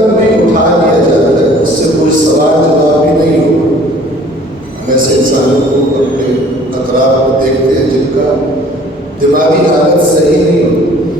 گردن میں اٹھا لیا جاتا ہے، اس سے کوئی سوال جواب بھی نہیں ہو۔ ہم ایسے انسانوں کو اپنے اطراف میں دیکھتے ہیں جن کا دماغی حالت صحیح نہیں ہوتی،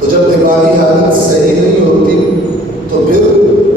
تو جب دماغی حالت صحیح نہیں ہوتی تو پھر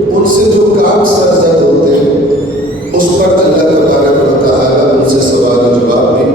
ان سے جو کام سرزد ہوتے ہیں اس پر اللہ تبارک و تعالیٰ ان سے سوال و جواب بھی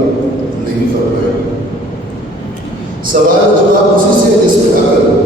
نہیں فرمائے۔ سوال و جواب اسی سے جس میں عقل ہو۔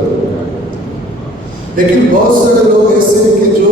لیکن بہت سارے لوگ ایسے ہیں کہ جو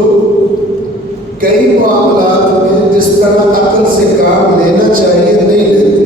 کئی معاملات میں جس طرح عقل سے کام لینا چاہیے نہیں لیتے،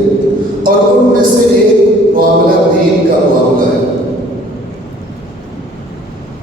اور ان میں سے ایک معاملہ دین کا معاملہ ہے۔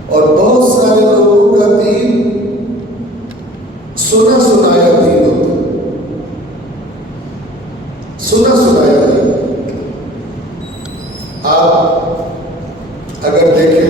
اور بہت سارے لوگوں کا دین سنا سنایا دین ہوتا ہے، سنا سنایا دین۔ آپ اگر دیکھیں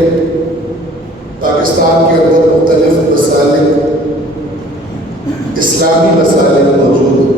پاکستان کے اندر مختلف مسالک، اسلامی مسالک موجود ہیں،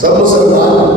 سب مسلمان ہیں،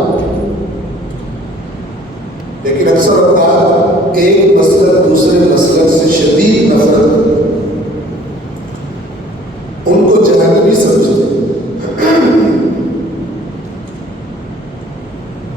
لیکن اکثر اوقات ایک مسلک دوسرے مسلک سے شدید نفرت، ان کو جہنمی سمجھتے ہیں۔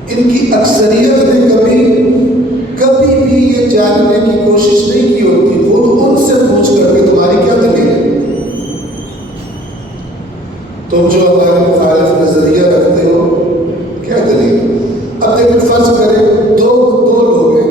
ان کی اکثریت نے کبھی بھی یہ جاننے کی کوشش نہیں کی ہوتی، خود ان سے پوچھ کر کے تمہاری کیا دلیل ہے، تم جو ہمارے مخالف نظریہ رکھتے ہو کیا دلیل ہے۔ اب دیکھیں فرض کریں دو لوگ ہیں،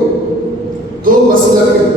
دو مسلک ہیں،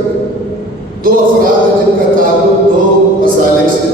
دو افراد ہیں جن کا تعلق دو مسالک سے،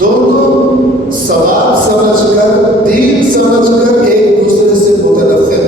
دونوں ثواب سمجھ کر، دین سمجھ کر ایک دوسرے سے متنفر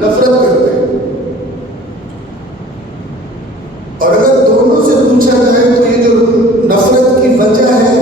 نفرت کرتے ہیں، اور اگر دونوں سے پوچھا جائے تو یہ جو نفرت کی وجہ ہے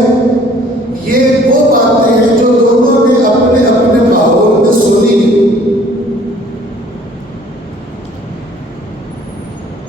یہ وہ باتیں ہیں جو دونوں نے اپنے اپنے ماحول میں سنی ہیں۔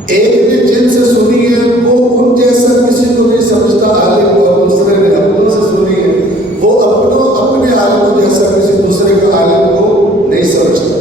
ایک نے جن سے سنی ہے وہ ان جیسا کسی کو نہیں سمجھتا عالم کو، اور دوسرے نے اپنوں سے سنی ہے وہ اپنے عالم جیسا کسی دوسرے کا عالم کو نہیں سمجھتا۔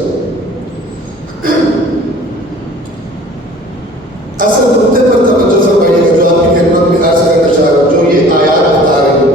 اصل نقطے پر توجہ فرمائیے گا جو آپ کی خدمت میں عرض کرنا چاہ رہا ہوں، جو یہ آیات بتا رہی ہیں۔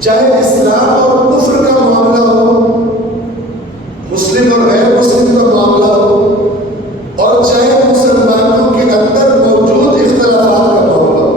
چاہے اسلام اور کفر کا معاملہ ہو، مسلم اور غیر مسلم کا معاملہ ہو، اور چاہے مسلمانوں کے اندر موجود اختلافات کا معاملہ ہو،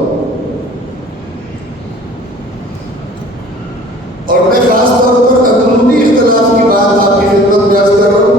اور میں خاص طور پر اندرونی اختلاف کی بات آپ کی خدمت میں عرض کر رہا ہوں،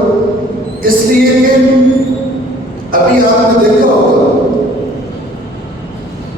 اس لیے کہ ابھی آپ نے دیکھا ہوگا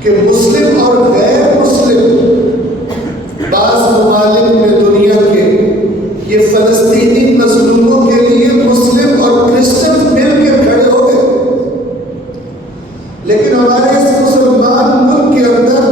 کہ مسلم اور غیر مسلم بعض ممالک میں دنیا کے یہ فلسطینی مظلوموں کے لیے مسلم اور کرسچن مل کے کھڑے ہو گئے، لیکن ہمارے اس مسلمان ملک کے اندر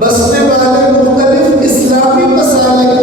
بسنے والے مختلف اسلامی مسالک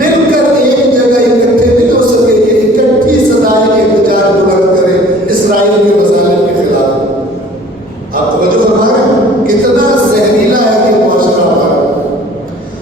مل کر ایک جگہ اکٹھے نہیں ہو سکے کہ اکٹھی صدائے کے احتجاج بلند کریں اسرائیل کے مسالک کے خلاف۔ آپ توجہ فرما رہے ہیں کتنا زہریلا ہے کہ معاشرہ ہمارا،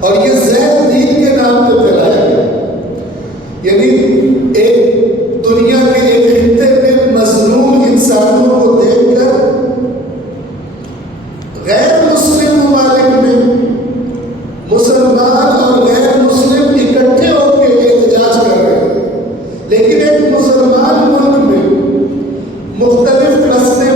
اور یہ زہر دین کے نام پہ پھیلایا گیا، یعنی ایک دنیا کے ایک خطے میں مظلوم انسانوں کو دیکھ کر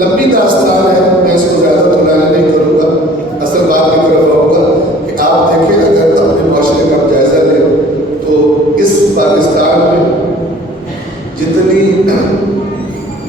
لمبی داستان ہے، میں اس کو زیادہ طولانی نہیں کروں گا، اصل بات کی طرف آؤں گا کہ آپ دیکھیں اگر اپنے معاشرے کا جائزہ لیں تو اس پاکستان میں جتنی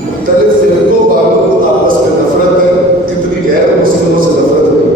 مختلف فرقوں والوں کو آپس میں نفرت ہے، اتنی غیر مسلموں سے نفرت نہیں۔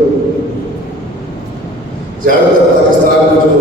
زیادہ تر پاکستان میں جو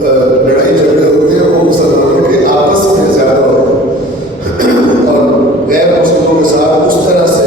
لڑائی جھگڑے ہوتے ہیں وہ مسلمانوں کے آپس میں زیادہ ہوتے ہیں اور غیر مسلموں کے ساتھ اس طرح سے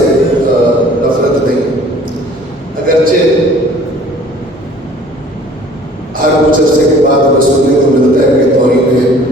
نفرت نہیں۔ اگرچہ ہر کچھ عرصے کے بعد ہمیں سننے کو ملتا ہے کہ توہین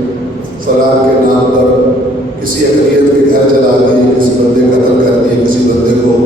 فلاں کے نام پر کسی اقلیت کے گھر جلا دیے، کسی بندے قتل کر دیے، کسی بندے کو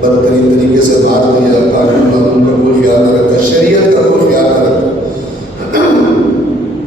بدترین طریقے سے مار دیا، قانون قانون کا کوئی خیال نہ رکھا، شریعت کا کوئی خیال نہ رکھا۔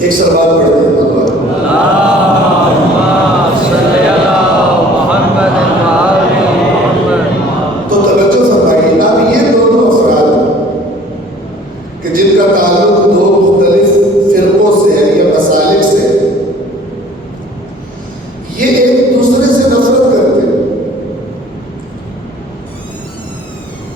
ایک سوال پڑھتے ہیں تو توجہ فرمائیے، اب یہ دونوں افراد کہ جن کا تعلق دو مختلف فرقوں سے ہے یا مسالک سے ہے، یہ ایک دوسرے سے نفرت کرتے ہیں،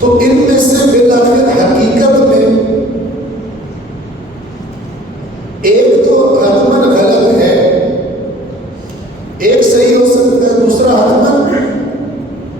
تو ان میں سے بالآخر حقیقت میں ایک تو حتماً غلط ہے، ایک صحیح ہو سکتا ہے، دوسرا حتماً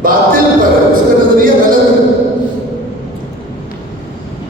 باطل پر ہے، اس کا نظریہ غلط ہے،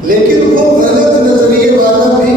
لیکن وہ غلط نظریے والا بھی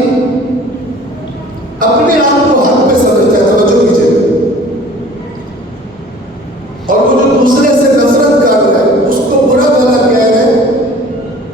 اپنے آپ کو حق پہ سمجھتا ہے، توجہ کیجیے، اور وہ جو دوسرے سے نفرت کر رہا ہے اس کو برا بھلا کہہ رہا ہے،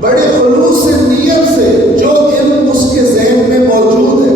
بڑے خلوص سے، نیت سے، جو علم اس کے ذہن میں موجود ہے،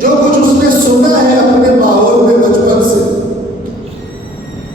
جو کچھ اس نے سنا ہے اپنے ماحول میں بچپن سے،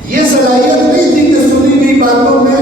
یہ صلاحیت نہیں تھی کہ سنی گئی باتوں میں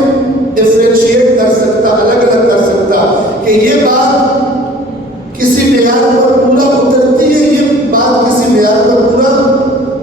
ڈفرینشیٹ کر سکتا، الگ الگ کر سکتا کہ یہ بات کسی معیار پر پورا اترتی ہے، یہ بات کسی معیار پر پورا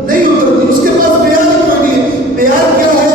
نہیں اترتی، اس کے پاس معیار ہی کوئی نہیں ہے۔ معیار کیا ہے؟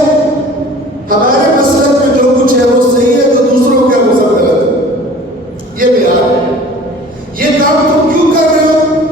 ہمارے مسلک میں جو کچھ ہے وہ صحیح ہے، جو دوسروں کا وہ سب غلط ہے، یہ معیار ہے۔ یہ کام تم کیوں کر رہے ہو؟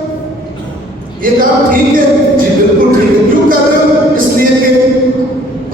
یہ کام ٹھیک ہے، جی بالکل ٹھیک ہے، کیوں کر رہے ہو؟ اس لیے کہ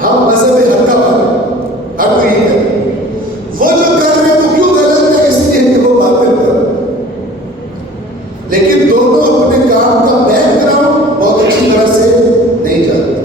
ہم مذہب حق کا مانتے، حق ٹھیک ہے۔ وہ جو کر رہے ہیں وہ کیوں غلط ہے؟ اس لیے کہ وہ باطل کر رہے ہیں۔ لیکن دونوں اپنے کام کا بیک گراؤنڈ بہت اچھی طرح سے نہیں جانتے،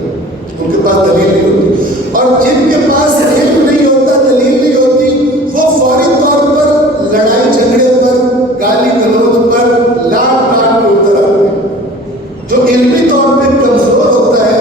ان کے پاس دلیل نہیں ہوتی، اور جن کے پاس علم نہیں ہوتا، دلیل نہیں ہوتی، وہ فوری طور پر لڑائی جھگڑے پر، گالی گلوچ پر، لاٹ ڈاٹ میں اتر آتے ہیں۔ جو علمی طور پہ کمزور ہوتا ہے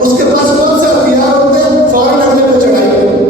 اس کے پاس کون سا ہتھیار ہوتا ہے؟ فوراً اگلے پہ چڑھائی کریں۔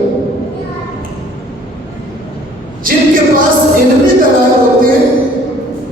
جن کے پاس علمی دلائل ہوتے ہیں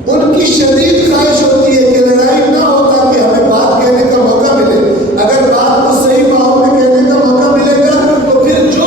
ان کی شدید خواہش ہوتی ہے کہ لڑائی نہ ہو تاکہ ہمیں بات کہنے کا موقع ملے، اگر بات کو صحیح ماحول میں کہنے کا موقع ملے گا تو پھر جو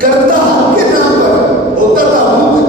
کرتا حق کے نام پر ہوتا تعبد ہے.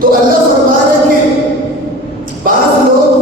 تو اللہ فرما رہے کہ بعض لوگ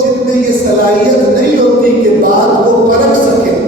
جن میں یہ صلاحیت نہیں ہوتی کہ بات کو پرکھ سکیں،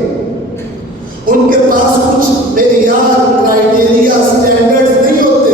ان کے پاس کچھ معیار، کرائیٹیریا، اسٹینڈرڈز نہیں ہوتے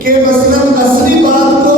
کہ مثلاً اصلی بات کو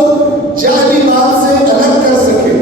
جعلی بات سے الگ کر سکے،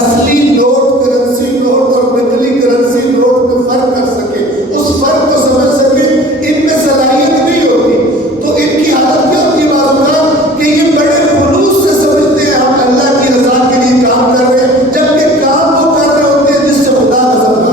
اصلی نوٹ، کرنسی نوٹ اور نقلی کرنسی نوٹ میں فرق کر سکے، اس فرق کو سمجھ سکے. ان میں صلاحیت نہیں ہوتی. تو ان کی عادت کیا ہوتی ہے بعض اوقات کہ یہ بڑے خلوص سے سمجھتے ہیں ہم اللہ کی رضا کے لیے کام کر رہے ہیں، جبکہ کام وہ کر رہے ہوتے ہیں جس سے خدا غضب نہ کرے.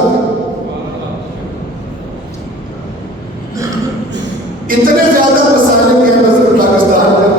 اتنے زیادہ مسائل ہیں مثلا پاکستان میں،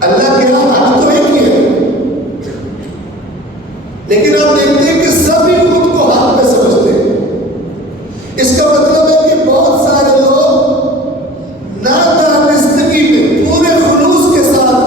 اللہ کے یہاں حق تو ایک ہی ہے، لیکن آپ دیکھتے ہیں کہ سبھی خود کو حق میں سمجھتے ہیں. اس کا مطلب ہے کہ بہت سارے لوگ نادانستگی میں پورے خلوص کے ساتھ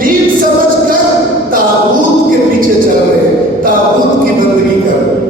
دین سمجھ کر طاغوت کے پیچھے چل رہے ہیں، طاغوت کی بندگی کر رہے ہیں.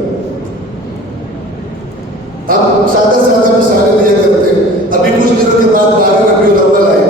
ہم سادہ مثالیں دیا کرتے ہیں. ابھی کچھ دنوں کے بعد 12 ربیع الاول آئے،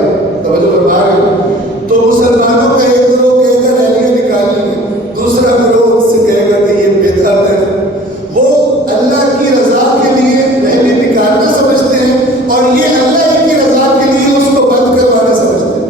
توجہ فرما رہے ہیں، تو مسلمانوں کا ایک گروہ کہے گا ریلیاں نکالنی ہے، دوسرا گروہ اس سے کہے گا کہ یہ بدعت ہے. وہ اللہ کی رضا کے لیے ریلی نکالنا سمجھتے ہیں اور یہ اللہ کی رضا کے لیے اس کو بند کروانا سمجھتے ہیں.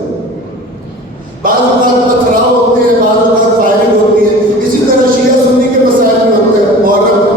بعض اوقات پتھراؤ ہوتے ہیں، بعض اوقات فائرنگ ہوتی ہے. اسی طرح شیعہ سنی کے مسائل میں ہوتے ہیں محرم میں.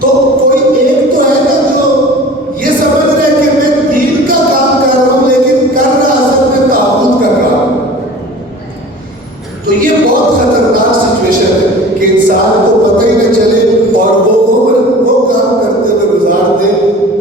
تو کوئی ایک تو ہے نا جو یہ سمجھ رہے ہیں کہ میں دین کا کام کر رہا ہوں لیکن کر رہا اصل میں طاغوت کا کام. تو یہ بہت خطرناک سچویشن ہے کہ انسان کو پتہ ہی نہ چلے اور وہ عمر وہ کام کرتے ہوئے گزار دے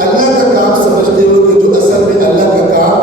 اللہ کا کام سمجھتے ہوئے کہ جو اصل میں اللہ کا کام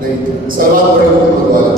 نہیں تھا. صلوات پڑھیں محمد والے.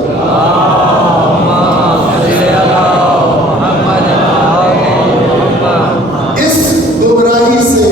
اس گمراہی سے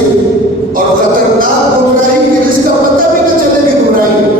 اور خطرناک گمراہی کے جس کا پتہ بھی نہ چلے کہ گمراہی ہے،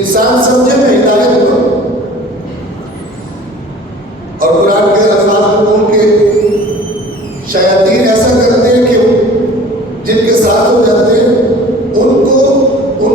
انسان سمجھے میں ہدایت کو اور قرآن کے الفاظ کو ان کے شیاطین ایسا کرتے ہیں کہ جن کے ساتھ ہو جاتے ہیں ان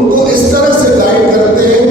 کو اس طرح سے گائیڈ کرتے ہیں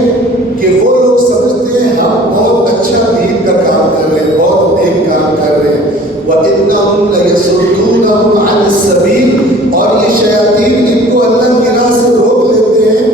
کہ وہ لوگ سمجھتے ہیں ہم بہت اچھا دین کا کام کر رہے ہیں، بہت نیک کام کر رہے ہیں. وَإِنَّهُمْ لَيَصُدُّونَهُمْ عَنِ السَّبِيلِ، اور یہ شیاطین ان کو اللہ کی راہ سے روک لیتے ہیں.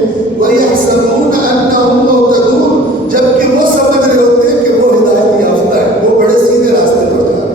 وَيَحْسَبُونَ أَنَّهُمْ مُهْتَدُونَ، جبکہ وہ سمجھ رہے ہوتے ہیں کہ وہ ہدایت یافتہ ہے، وہ بڑے سیدھے راستے پر جا رہے ہیں.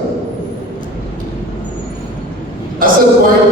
اصل پوائنٹ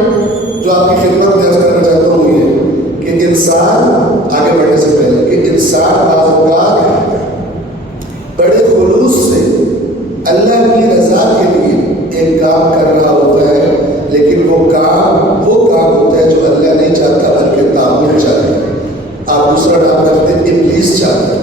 جو آپ کی خدمت میں عرض کرنا چاہتا ہوں یہ کہ انسان آگے بڑھنے سے پہلے کہ انسان بعض اوقات بڑے خلوص سے اللہ کی رضا کے لیے ایک کام کر رہا ہوتا ہے، لیکن وہ کام ہوتا ہے جو اللہ نہیں چاہتا بلکہ طاغوت چاہتا ہے. آپ دوسرا نام رکھتے ہیں ابلیس چاہتا ہے،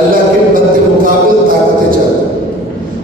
اللہ کے مد مقابل طاقتیں چاہتا ہے،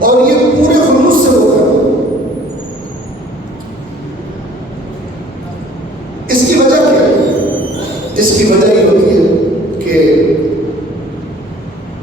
اور یہ پورے خلوص سے وہ کرتا ہے. اس کی وجہ کیا ہے؟ اس کی وجہ یہ ہوتی ہے کہ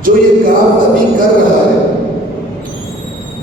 جو یہ کام ابھی کر رہا ہے،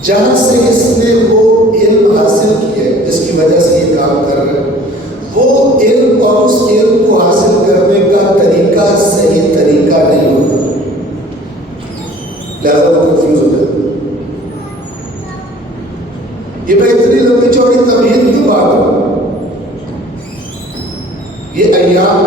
جہاں سے اس نے وہ علم حاصل کیا ہے جس کی وجہ سے یہ کام کر رہا ہے، وہ علم اور اس علم کو حاصل کرنے کا طریقہ صحیح طریقہ نہیں ہوتا، لہذا وہ کنفیوز ہو جاتا ہے. یہ میں اتنی لمبی چوڑی تمہید کیوں بات ہوں؟ یہ ایام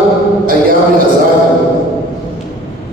عزا ہے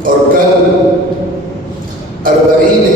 اور کل 40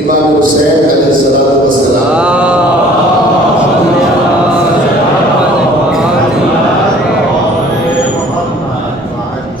امام حسین علیہ السلام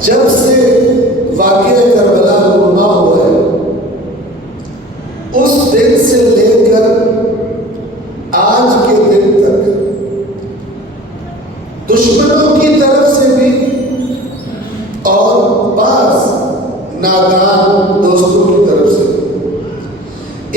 جب سے واقعہ کربلا رونما ہوا ہے، اس دن سے لے کر آج کے دن تک دشمنوں کی طرف سے بھی اور بعض نادان دوستوں کی طرف سے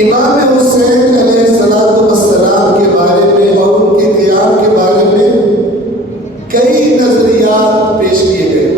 امام حسین علیہ السلام کے بارے میں اور ان کے قیام کے بارے میں کئی نظریات پیش کیے گئے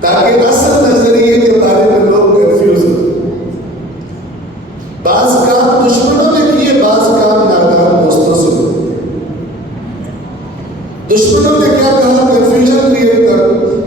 تاکہ اصل نظریے کے بارے میں لوگ کنفیوز ہو. بعض کام دشمنوں نے کیے، بعض کام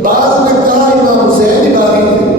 بعض نے کہا امام حسین باغی تھے،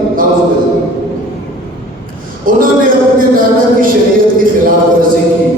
انہوں نے اپنے نانا کی شریعت کی خلاف ورزی کی.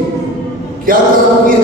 کیا کام کیا؟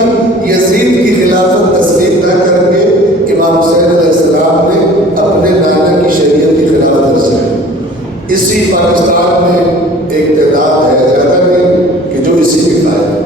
یزید کی خلافت تسلیم نہ کر کے امام حسین علیہ السلام نے اپنے نانا کی شریعت کی خلاف ورزی کی. اسی پاکستان میں ایک تعداد ہے، زیادہ نہیں، کہ جو اسی کے قائل ہے.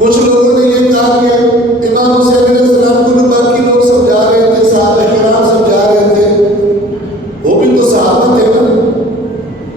کچھ لوگوں نے یہ کہا کہ امام حسین علیہ السلام کو باقی لوگ سمجھا رہے تھے، صحابہ کرام سمجھا رہے تھے، وہ بھی تو صحابہ تھے نا،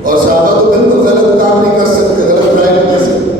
اور صحابہ تو بالکل غلط کام نہیں کر سکتے، غلط رائے نہیں کر سکتے.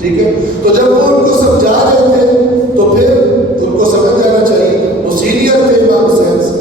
ٹھیک ہے، تو جب وہ ان کو سمجھا رہے تھے تو پھر ان کو سمجھ جانا چاہیے، وہ سینئر تھے امام حسین سے.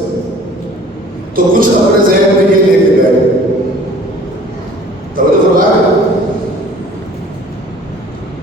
تو کچھ اپنے ذہن میں یہ لے کے بیٹھ گئے. توجہ فرمائیں،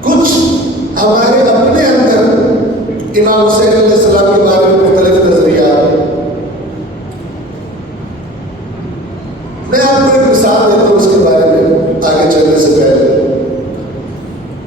کچھ ہمارے اپنے اندر امام حسین علیہ السلام کے بارے میں مختلف نظریات. میں آپ کو ایک مثال دیتا ہوں اس کے بارے میں آگے چلنے سے پہلے،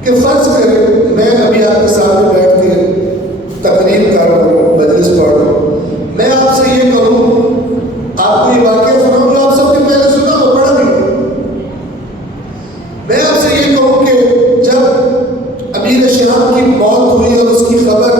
کہ فرض کریں میں ابھی آپ کے سامنے بیٹھ کے تقریر کر رہا ہوں، مجلس پڑھ رہا ہوں، میں آپ سے یہ کہوں، آپ کو یہ واقعہ سناؤں جو آپ سب نے پہلے سنا ہو، پڑھا بھی. میں آپ سے یہ کہوں کہ جب امیر شام کی موت ہوئی اور اس کی خبر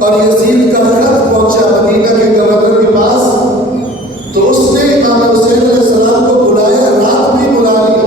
اور یزید کا خط پہنچا مدینہ کے گورنر کے پاس، تو اس نے امام حسین علیہ السلام کو بلایا، رات میں بلا لیا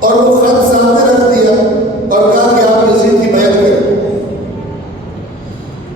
اور وہ خط سامنے رکھ دیا اور کہا کہ آپ یزید کی بیعت کریں.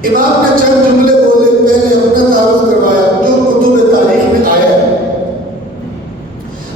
امام نے چند جملے بولے، پہلے اپنا تعارف کروایا جو کتب تاریخ میں آیا ہے،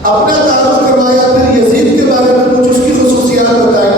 اپنا تعارف کروایا، پھر یزید کے بارے میں کچھ اس کی خصوصیات بتائی،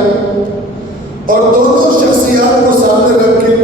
اور دونوں شخصیات کو سامنے رکھ کے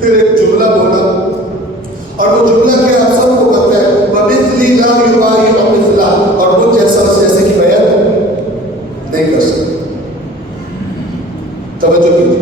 پھر ایک جملہ بولا. اور وہ جملہ کیا آپ سب کو پتہ ہے، وَمِثْلِ لَا يُبَايِعُ مِثْلَهُ، اور وہ جیسا اس جیسے کی بیعت نہیں کر سکتا. توجہ کیجیے،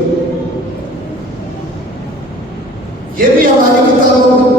یہ بھی ہماری کتابوں میں،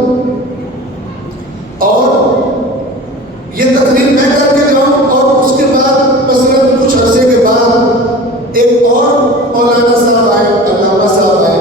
اور یہ تقریر میں کر کے جاؤں اور اس کے بعد مثلا کچھ عرصے کے بعد ایک اور مولانا صاحب آئے، علامہ صاحب آئے،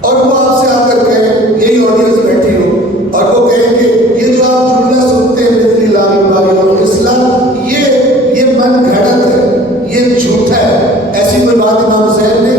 اور وہ آپ سے آ کر کہیں، یہی آڈینس بیٹھی ہو، اور وہ کہیں کہ یہ جو آپ جملہ سنتے ہیں مثلی لا یبائی اور اسلام، یہ من گھڑت ہے، یہ جھوٹا ہے، ایسی کوئی بات امام حسین نے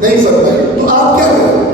نہیں فرمائی. تو آپ کیا کریں؟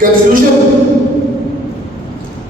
کنفیوژن.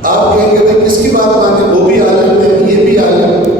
آپ کہیں گے بھائی کس کی بات مانے، وہ بھی عالم ہے، یہ بھی عالم ہے.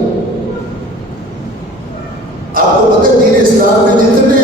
آپ کو پتہ ہے دین اسلام میں جتنے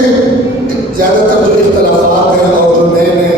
زیادہ تر جو اختلافات ہیں اور جو نئے نئے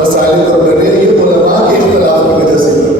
مسائل پر بنے ہیں، یہ علماء کے اختلاف کی وجہ سے ہیں.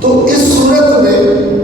تو اس صورت میں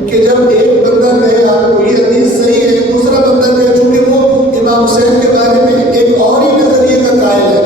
کہ جب ایک بندہ کہے آپ کو یہ حدیث صحیح ہے، دوسرا بندہ کہے چونکہ وہ امام حسین کے بارے میں ایک اور ہی نظریے کا قائل ہے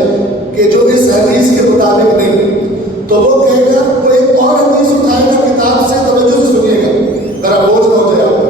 کہ جو اس حدیث کے مطابق نہیں، تو وہ کہے گا، وہ ایک اور حدیث اٹھائے گا کتاب سے، توجہ سے سنیے گا ذرا بوجھ نہ ہو جائے آپ کو.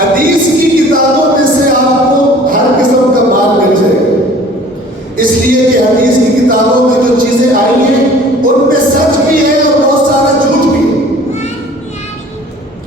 حدیث کی کتابوں میں سے آپ کو ہر قسم کا مال مل جائے گا، اس لیے کہ حدیث کی کتابوں میں جو چیزیں آئی ہیں ان میں سچ بھی ہے اور بہت سارا جھوٹ بھی ہے.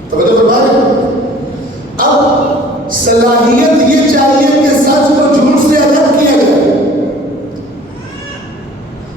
توجہ فرما رہے ہیں. اب صلاحیت یہ چاہیے کہ سچ کو جھوٹ سے الگ کیا جائے،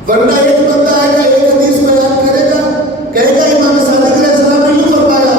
ورنہ ایک بندہ آئے گا، ایک حدیث بیان کرے گا، کہے گا امام صادق علیہ السلام نے یوں فرمایا،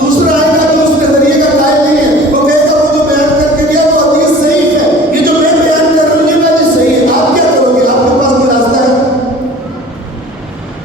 دوسرا آئے گا جو اس نظریے کا قائل نہیں ہے، وہ کہے گا وہ جو بیان کر کے گیا وہ حدیث صحیح ہے، یہ جو میں بیان کر رہا ہوں یہ بات صحیح ہے. آپ کیا کرو گے؟ آپ کے پاس کوئی راستہ ہے؟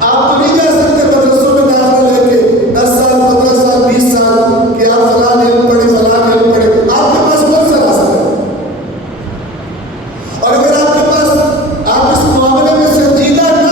آپ تو نہیں جا سکتے مدرسوں میں داخلہ لے کے 10 سال 15 سال 20 سال کہ آپ فلاں علم پڑھے فلاں علم پڑھے. آپ کے پاس کون سا راستہ ہے؟ اور اگر آپ کے پاس، آپ اس معاملے میں سنجیدہ نہ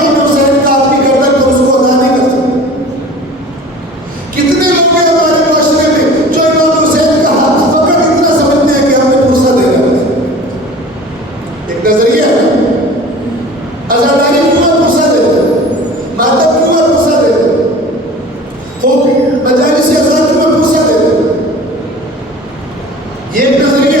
نظریے.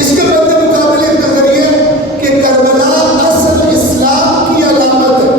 اس کے مد مقابل ایک نظریہ کہ کربلا اصل اسلام کی علامت ہے.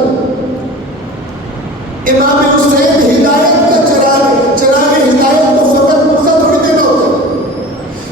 امام حسین ہدایت کا چراغ ہے. چراغ ہدایت کو فقط موقع تھوڑی دینا ہوتا ہے.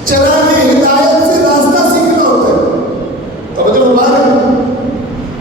چراغ ہدایت سے راستہ سیکھنا ہوتا ہے. توجہ فرما رہے ہیں.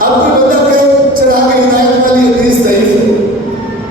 اب کوئی بندہ کہ چراغ ہدایت والی حدیث ضعیف ہے،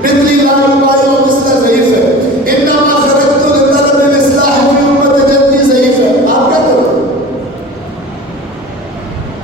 مثلی لا یبایع مثل ضعیف ہے، انما خرجت لطلب الاصلاح فی امت جدی ضعیف ہے. آپ کیا کرو؟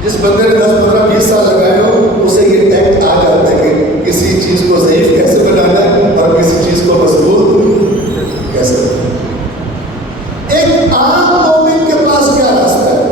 جس بندے نے 10 15 20 سال لگائے ہو اسے یہ ٹیکٹ آ جاتا ہے کہ کسی چیز کو ضعیف کیسے بنانا ہے اور کسی چیز کو مضبوط کیسے بنانا ہے. ایک عام مومن کے پاس کیا راستہ ہے؟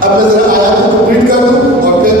اب میں ذرا آیات کو کمپلیٹ کر دوں اور پھر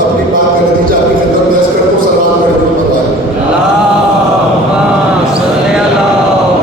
اپنی بات کا نتیجہ آپ کی خدمت میں عرض کرتا ہوں. سلام علیکم و رحمۃ اللہ. اللہم صلی علی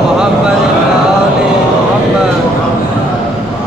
محمد آل محمد.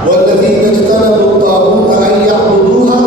والذین اجتنبوا الطاغوت ان یعبدوها،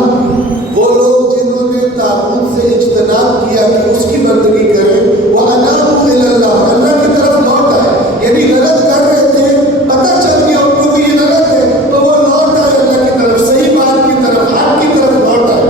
وہ لوگ جنہوں نے طاغوت سے اجتناب کیا کہ اس کی بندگی کریں، وانابوا الی اللہ، اللہ کی طرف لوٹ آئے. یعنی غلط کر رہے تھے، پتہ چل گیا ان کو کہ یہ غلط ہے تو وہ لوٹ آئے اللہ کی طرف، صحیح بات کی طرف، حق کی طرف لوٹ آئے.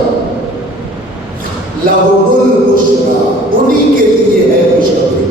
لَهُمُ الْبُشْرَىٰ، انہی کے لیے ہے خوشخبری،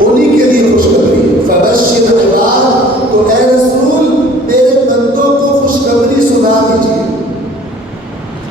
انہی کے لیے خوشخبری. فبشر عباد، تو اے رسول میرے بندوں کو خوشخبری سنا دیجیے.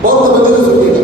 بہت توجہ سے سنیے گا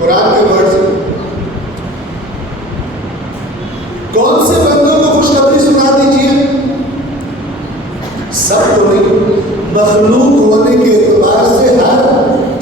قرآن کے ورڈ سے. کون سے بندوں کو خوشخبری سنا دیجیے؟ سب کو نہیں، مخلوق ہونے کے اعتبار سے ہر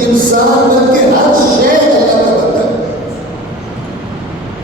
انسان بلکہ ہر شے اللہ کا بندہ ہے.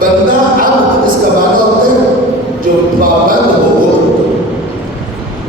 بندہ عبد اس کا معنی ہوتا ہے جو پابند ہو وہ.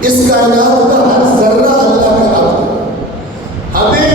اس کائنات کا ہر ذرہ اللہ کا عبد ہے. ہمیں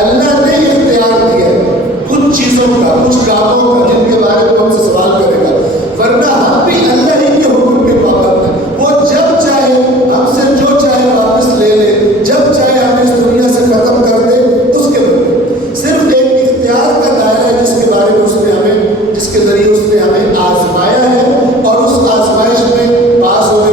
اللہ نے اختیار دیا ہے کچھ چیزوں کا، کچھ کاموں کا جن کے بارے میں ہم سے سوال کرے گا، ورنہ ہم بھی اللہ ہی کے حکم کے پابند ہیں. وہ جب چاہے ہم سے جو چاہے واپس لے لے، جب چاہے ہمیں اس دنیا سے ختم کر دے، اس کے بدلے صرف ایک اختیار کا دائرہ ہے جس کے بارے میں اس نے ہمیں، جس کے ذریعے اس نے ہمیں آزمایا ہے، اور اس آزمائش میں پاس ہونے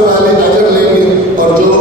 والے اجر لیں گے اور جو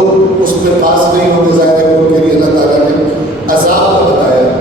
اس میں پاس نہیں ہونے ظاہر ہے ان کے لیے اللہ تعالیٰ نے عذاب کو بتایا.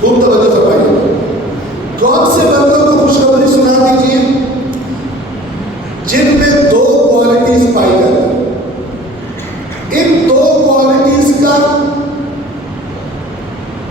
خوب توجہ فرمائیے. کون سے بندوں کو خوشخبری سنا دیجیے؟ جن میں 2 کوالٹیز پائی جاتی ہیں. ان 2 کوالٹیز کا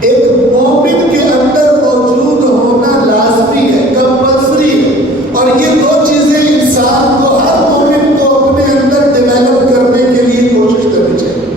ایک مومن کے اندر موجود ہونا لازمی ہے، کمپلسری ہے. اور یہ 2 چیزیں انسان کو، ہر مومن کو اپنے اندر ڈیولپ کرنے کے لیے کوشش کرنی چاہیے.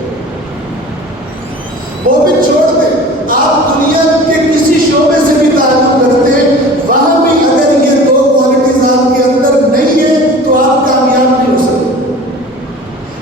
مومن چھوڑ دیں، آپ دنیا کے کسی شعبے سے بھی تعلق رکھتے ہیں، وہاں بھی اگر یہ 2 کوالٹیز آپ کے اندر نہیں ہے تو آپ کامیاب نہیں ہو سکتے.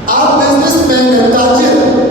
آپ بزنس مین ہیں، تاجر ہیں،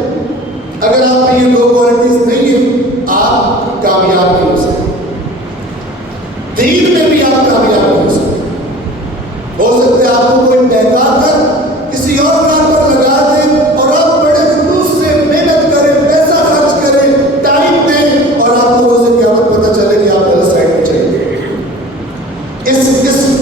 اگر آپ میں یہ 2 کوالٹیز نہیں ہیں آپ کامیاب نہیں ہو سکتے. دین میں بھی آپ کامیاب نہیں ہو سکتے. ہو سکتا ہے آپ کو کوئی بہکا کر کسی اور کام پر لگا دے اور آپ بڑے خلوص سے محنت کریں، پیسہ خرچ کریں، ٹائم دیں، اور آپ کو روز قیامت پتہ چلے کہ آپ غلط سائڈ پہ چلے گئے. اس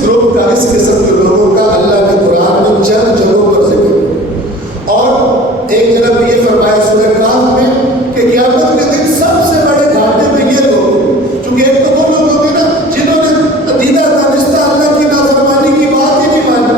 گروپ کا، اس قسم کے لوگوں کا اللہ نے قرآن میں چند جگہوں پر ذکر کیا. اور ایک جگہ یہ فرمایا سورہ کہف میں کہ قیامت کے دن سب سے بڑے گھاٹے میں یہ لوگ ہیں. چونکہ ایک تو وہ لوگ ہوتے نا جنہوں نے دیدہ دانستہ اللہ کی نافرمانی کی بات ہی نہیں مانی،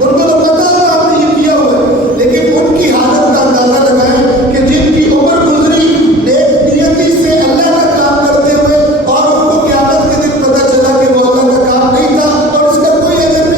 ان کو تو پتہ ہے آپ نے یہ کیا ہوا ہے، لیکن ان کی حالت کا اندازہ لگائیں کہ جن کی عمر گزری نیک نیتی سے اللہ کا کام کرتے ہوئے اور ان کو قیامت کے دن پتہ چلا کہ وہ اللہ کا کام نہیں تھا اور اس کا کوئی اجر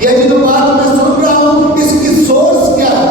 یہ جو بات میں سن رہا ہوں اس کی سورس کیا ہے؟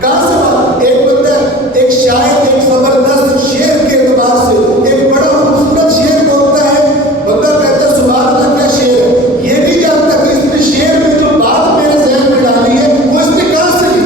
کہاں سے بات؟ ایک بندہ ایک شاعر ایک زبردست شعر کے اعتبار سے ایک بڑا خوبصورت شعر بولتا ہے، بندہ کہتا ہے سبحان اللہ کیا شعر ہے، یہ نہیں جانتا کہ اس نے شعر میں جو بات میرے ذہن میں ڈالی ہے وہ اس نے کہاں سے لی۔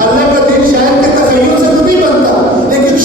اللہ کا دین شاعر کے تخیل سے تو نہیں بنتا، لیکن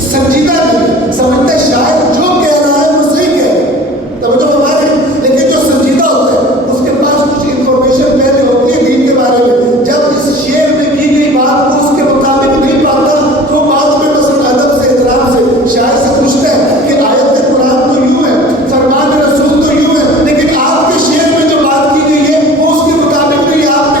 سنجیدہ نہیں سمجھتا ہے شاعر جو کہہ رہا ہے وہ صحیح کہہ رہا ہے، توجہ ہمارے، لیکن جو سنجیدہ ہوتا ہے اس کے پاس کچھ انفارمیشن پہلے ہوتی ہے دین کے بارے میں، جب اس شعر میں کی گئی بات کو اس کے مطابق نہیں پاتا تو بعد میں مثلا ادب سے احترام سے شاعر سے پوچھتا ہے کہ آیت قرآن تو یوں ہے، فرمان رسول تو یوں ہے، لیکن آپ کے شعر میں جو بات کی گئی ہے وہ اس کے مطابق نہیں، آپ نے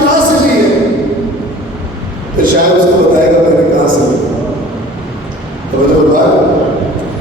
کہاں سے لی ہے؟ پھر شاعر اس کو بتائے گا میں نے کہاں سے لی،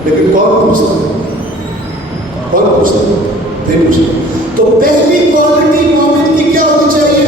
لیکن کون پوچھتا ہے؟ کون پوچھتا ہے؟ نہیں پوچھتا۔ تو پہلی کوالٹی مومن کی کیا ہونی چاہیے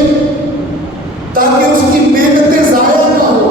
تاکہ اس کی محنتیں ضائع نہ ہو،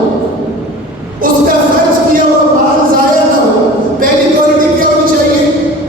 اس کا خرچ کیا ہوا مال ضائع نہ ہو؟ پہلی کوالٹی کیا ہونی چاہیے؟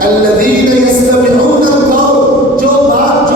الذین یستمعون القول، جو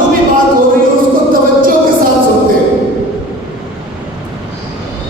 بھی بات ہو رہی ہے اس کو توجہ کے ساتھ سنتے ہیں،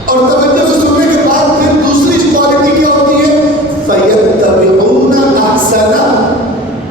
اور توجہ سے سننے کے بعد پھر دوسری کوالٹی کیا ہوتی ہے؟ فیتبعون احسنہ،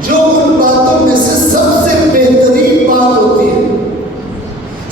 جو ان باتوں میں سے سب سے بہترین بات ہوتی ہے،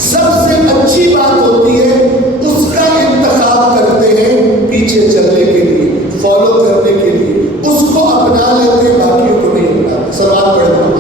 سب سے اچھی بات ہوتی ہے، اس کا انتخاب کرتے ہیں پیچھے چلنے کے لیے، فالو کرنے کے لیے، اس کو اپنا لیتے ہیں، باقیوں کو نہیں اپناتے۔ سلام پڑھے محمد۔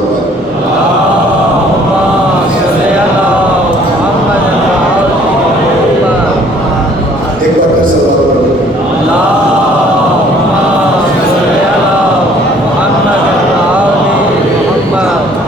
ایک بار پھر سلام پڑھے۔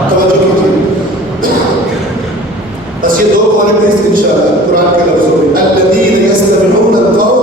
توجہ کیجیے، بس یہ دو کوالٹیز انشاءاللہ قرآن کے لفظوں میں، الذین یستمعون القول،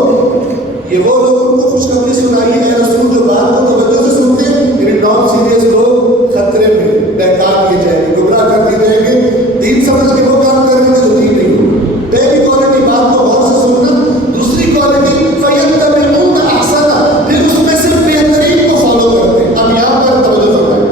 یہ وہ لوگ ان کو خوشخبری سنائی ہے اے رسول جو بات کو توجہ سے سنتے ہیں، یعنی نان سیریس لوگ خطرے میں بہکار کیے جائیں گے، گمراہ کر دیے جائیں گے، دین سمجھ کے وہ کام کریں گے جو دین نہیں ہو۔ پہلی کوالٹی بات کو غور سے سننا، دوسری کوالٹی فیتبعون احسنہ، پھر اس میں سے بہترین کو فالو کرتے ہیں۔ اب یہاں پر توجہ فرمائیں،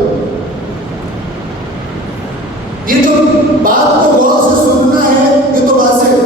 یہ جو بات کو غور سے سننا ہے یہ تو واضح ہے،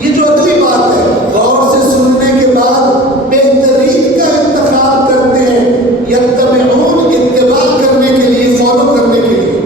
یہ جو اگلی بات ہے غور سے سننے کے بعد بہترین کا انتخاب کرتے ہیں، یتبعون اتباع کرنے کے لیے، فالو کرنے کے لیے،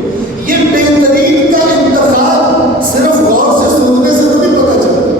یہ بہترین کا انتخاب صرف غور سے سننے سے تو نہیں پتہ چلتا۔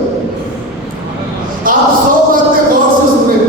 آپ 100 باتیں غور سے سنیں،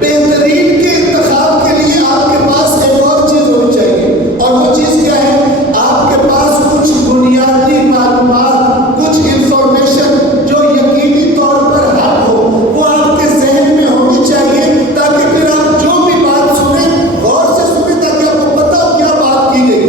بہترین کے انتخاب کے لیے آپ کے پاس ایک اور چیز ہونی چاہیے، اور وہ چیز کیا ہے؟ آپ کے پاس کچھ بنیادی معلومات، کچھ انفارمیشن جو یقینی طور پر حق ہو، وہ آپ کے ذہن میں ہونی چاہیے، تاکہ پھر آپ جو بھی بات سنیں غور سے سنیں، تاکہ آپ کو پتہ ہو کیا بات کی گئی۔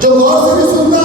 جو غور سے نہیں سنتا،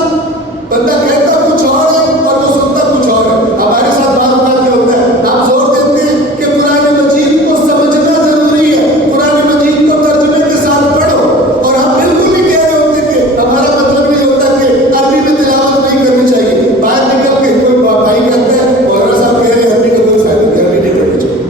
بندہ کہتا کچھ اور ہے اور وہ سنتا کچھ اور ہے۔ ہمارے ساتھ بعض اوقات کیا ہوتا ہے، ہم زور دیتے ہیں کہ قرآن مجید کو سمجھنا ضروری ہے، قرآن مجید کو ترجمے کے ساتھ پڑھو، اور ہم بالکل ہی کہہ رہے ہوتے کہ ہمارا مطلب نہیں ہوتا کہ عربی میں تلاوت نہیں کرنی چاہیے۔ باہر نکل کے کوئی بھائی کہتا ہے مولانا صاحب کہہ رہے ہیں عربی کا کوئی فائدہ نہیں، عربی نہیں کرنی چاہیے۔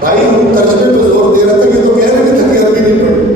بھائی ترجمے پہ زور دے رہا تھا کہ تو کہہ رہے تھے کہ عربی نہیں پڑھنی۔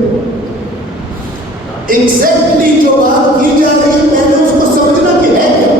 ایگزیکٹلی جو بات کی جا رہی ہے پہلے اس کو سمجھنا کہ ہے کیا،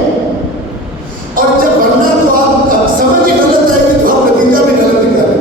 اور جب ورنہ تو آپ سمجھ ہی غلط آئے گی تو آپ نتیجہ بھی غلط نکالیں۔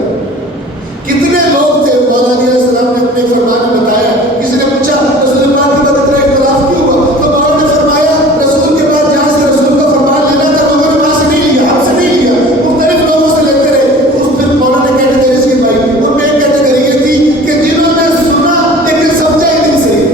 کتنے لوگ تھے، مولا علیہ السلام نے اپنے فرمان میں بتایا، کسی نے پوچھا رسول پاک کے بعد اتنا اختلاف کیوں ہوا، تو مولا نے فرمایا رسول کے بعد جہاں سے رسول کا فرمان لینا تھا لوگوں نے وہاں سے نہیں لیا، ہم سے نہیں لیا، مختلف لوگوں سے لیتے رہے۔ اس پھر مولا نے کیٹیگریز کی بھائی، ان میں ایک کیٹیگری یہ تھی کہ جنہوں نے سنا لیکن سمجھا ہی نہیں صحیح،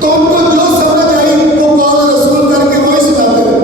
تو ان کو جو سمجھ آئی وہ قول رسول کر کے وہی سناتے رہے۔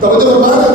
توجہ فرما رہے،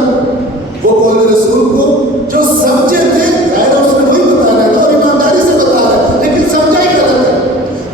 وہ قول رسول کو جو سمجھے تھے، ظاہر ہے اس میں وہی بتا رہا ہے اور ایمانداری سے بتا رہا ہے، لیکن سمجھا ہی غلط ہے۔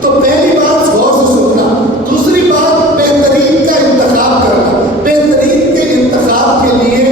تو پہلی بات غور سے سننا، دوسری بات بہترین کا انتخاب کرنا۔ بہترین کے انتخاب کے لیے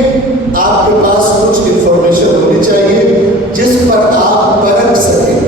آپ کے پاس کچھ انفارمیشن ہونی چاہیے جس پر آپ پرکھ سکیں،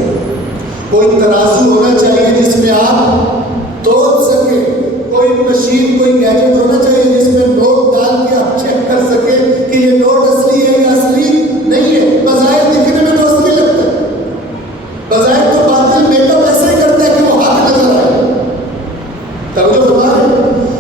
کوئی ترازو ہونا چاہیے جس میں آپ تول سکیں، کوئی مشین، کوئی گیجٹ ہونا چاہیے جس میں نوٹ ڈال کے آپ چیک کر سکیں کہ یہ نوٹ اصلی ہے یا اصلی نہیں ہے۔ بظاہر دکھنے میں تو اصلی لگتا ہے، بظاہر تو باطل میک اپ ایسا ہی کرتا ہے کہ وہ حق نظر آئے۔ توجہ فرما رہے ہیں،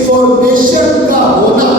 انفارمیشن کا ہونا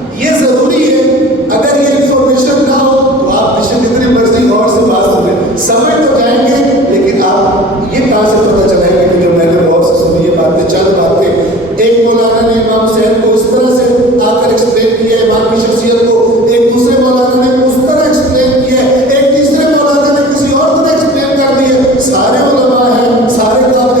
یہ ضروری ہے. اگر یہ انفارمیشن نہ ہو تو آپ مشن جتنی مرضی غور سے بات سنیں سمجھ تو جائیں گے، لیکن آپ یہ کہاں سے پتہ چلائیں گے کہ جو میں نے غور سے سنی یہ باتیں چند باتیں. ایک مولانا نے امام حسین کو اس طرح سے آ کر ایکسپلین کیا ہے، امام کی شخصیت کو ایک دوسرے مولانا نے اس طرح ایکسپلین کیا ہے، ایک تیسرے مولانا نے کسی اور طرح ایکسپلین کر دیا. سارے علماء ہیں، سارے قابل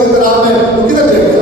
احترام ہیں، وہ کدھر جائے گا؟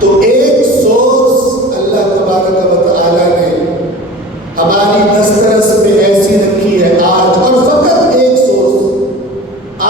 تو ایک سورس اللہ تبارک و تعالی نے ہماری دسترس میں ایسی رکھی ہے آج، اور فقط ایک سورس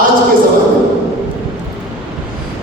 آج کے زمانے میں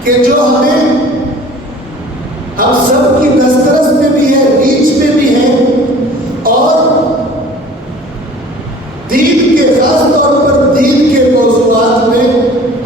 کہ جو ہم سب کی دسترس میں بھی ہے، ریچ میں بھی ہے، اور دین کے خاص طور پر دین کے موضوعات میں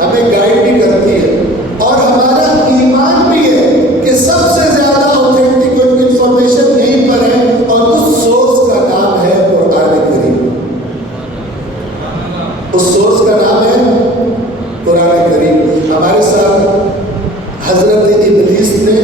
ہمیں گائیڈ بھی کرتی ہے، اور ہمارا ایمان بھی ہے کہ سب سے زیادہ اوتھینٹک انفارمیشن یہیں پر ہے، اور اس سورس کا نام ہے قرآن کریم. اس سورس کا نام ہے قرآن کریم. ہمارے ساتھ حضرت ابلیس نے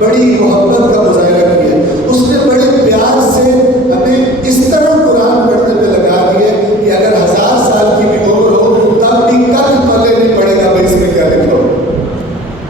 بڑی محبت کا مظاہرہ کیا. اس نے بڑے پیار سے ہمیں اس طرح قرآن پڑھنے میں لگا دیا کہ اگر 1000 سال کی بھی عمر ہو تب بھی کل پلے نہیں پڑے گا بھائی اس میں کیا لکھا ہو.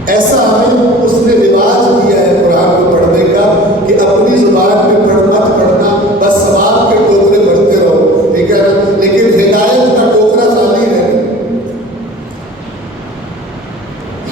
ایسا ہمیں اس نے رواج دیا ہے قرآن کو پڑھنے کا کہ اپنی زبان میں مت پڑھنا، بس ثواب کے ٹوکرے بھرتے رہو، ٹھیک ہے نا، لیکن ہدایت کا ٹوکرا خالی ہے.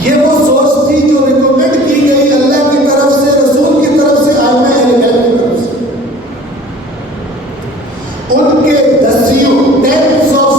یہ وہ سوچ تھی جو ریکمینڈ کی گئی اللہ کی طرف سے، رسول کی طرف سے، ائمہ اہل بیت کی طرف سے. ان کے دسیوں ٹینس آف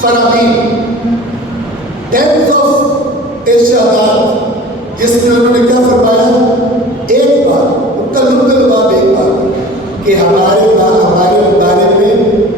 فرامین، ٹینس آف ارشادات، جس میں انہوں نے کیا فرمایا؟ ایک بات مکلم بالباب، ایک بات کہ ہمارے بارے میں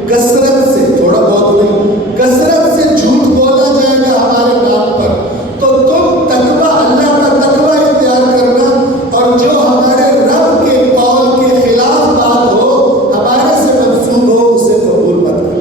کثرت سے، تھوڑا بہت نہیں، کثرت سے جھوٹ بولا جائے گا ہمارے نام پر، تو تم تقویٰ، اللہ کا تقویٰ اختیار کرنا، اور جو ہمارے رب کے قول کے خلاف بات ہو، ہمارے سے منسوب ہو، اسے قبول مت کرو،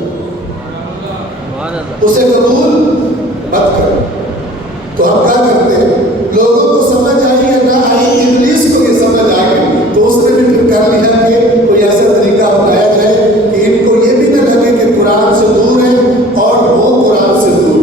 اسے قبول مت کرو. تو ہم کیا کرتے ہیں؟ لوگوں کو سمجھ آئی یا نہ آئی، ابلیس کو یہ سمجھ آ گئی تو اس نے بھی پھر کر لیا کہ کوئی ایسا طریقہ اپنایا جائے کہ ان کو یہ بھی نہ لگے کہ قرآن سے دور ہے اور وہ قرآن سے دور.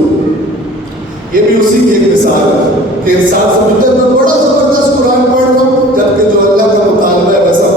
یہ بھی اسی کی ایک مثال ہے کہ انسان سمجھتا ہے میں بڑا زبردست قرآن پڑھ رہا ہوں، جبکہ جو اللہ کا مطالبہ ہے ویسا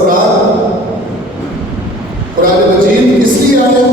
قرآن مجید اس لیے آیا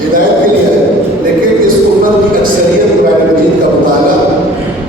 ہدایت کے لیے آیا، لیکن اس امت کی اکثریت قرآن مجید کا مطالعہ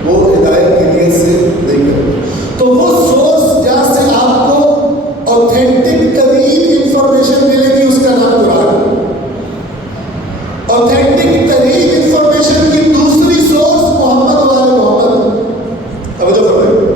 وہ ہدایت کے لیے سے نہیں کرتے. تو وہ سورس جہاں سے آپ کو اوتھینٹک ترین انفارمیشن ملے گی اس کا نام قرآن. اوتھینٹک ترین انفارمیشن کی دوسری سورس محمد والے محمد. توجہ فرمائیں.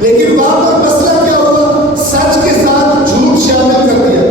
لیکن وہاں پر مسئلہ کیا ہوگا؟ سچ کے ساتھ جھوٹ شامل کر دیا،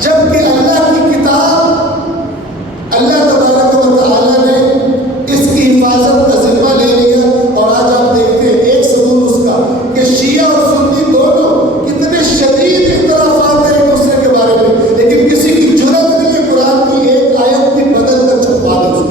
جبکہ اللہ کی کتاب اللہ تبارک و تعالی نے اس کی حفاظت کا ذمہ لے لیا. اور آج آپ دیکھتے ہیں ایک ثبوت اس کا کہ شیعہ اور سنی دونوں کتنے شدید اختلافات ہیں ایک دوسرے کے بارے میں، لیکن کسی کی جرأت نہیں ہے قرآن کی ایک آیت بھی بدل کر چھپا دے.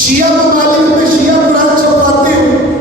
شیعہ ممالک میں شیعہ قرآن چھپاتے ہیں،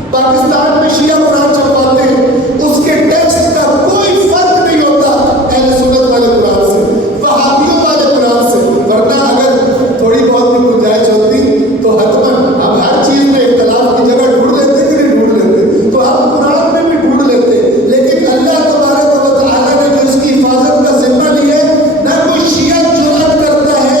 پاکستان میں شیعہ قرآن چھپاتے ہیں، اس کے ٹیکسٹ کا کوئی فرق نہیں ہوتا اہل سنت والے قرآن سے، وہابیوں والے قرآن سے. ورنہ اگر تھوڑی بہت بھی گنجائش ہوتی تو حتماً ہم ہر چیز میں اختلاف کی جگہ ڈھونڈ لیتے کہ نہیں ڈھونڈ لیتے، تو ہم قرآن میں بھی ڈھونڈ لیتے. لیکن اللہ تبارک و تعالیٰ نے جو اس کی حفاظت کا ذمہ لیا ہے، نہ کوئی شیعہ جرأت کرتا ہے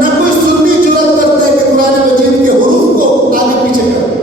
نہ کوئی سنی جرأت کرتا ہے کہ قرآن مجید کے حروف کو آگے پیچھے کرے.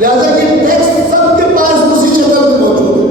لہٰذا یہ ٹیکسٹ سب کے پاس اسی شکل میں موجود ہے،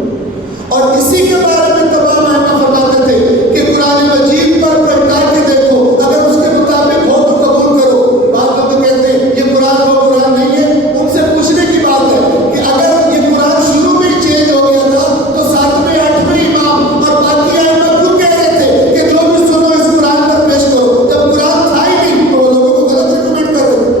اور اسی کے بارے میں تمام ائمہ فرماتے تھے کہ قرآن مجید پر پلٹا کے دیکھو، اگر اس کے مطابق ہو تو قبول کرو. بعض لوگ کہتے ہیں یہ قرآن وہ قرآن نہیں ہے. ان سے پوچھنے کی بات ہے کہ اگر یہ قرآن شروع میں ہی چینج ہو گیا تھا تو 7ویں 8ویں امام اور باقی ائمہ کیوں کہہ رہے تھے کہ جو بھی سنو اس قرآن پر پیش کرو؟ جب قرآن تھا ہی نہیں تو وہ لوگوں کو غلط ریکمینڈ کر رہے تھے.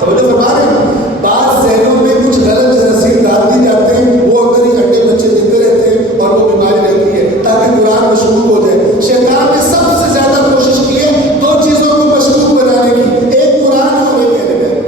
توجہ فرما رہے ہیں. بعض ذہنوں میں کچھ غلط جراثیم ڈال دی جاتے ہیں، وہ اندر ہی ہڈے بچے دیتے رہتے ہیں اور وہ بیماری رہتی ہے تاکہ قرآن مشکوک ہو جائے. شیطان نے سب سے زیادہ کوشش کی ہے دو چیزوں کو مشکوک بنانے کی، ایک قرآن اور ایک اہل بیت.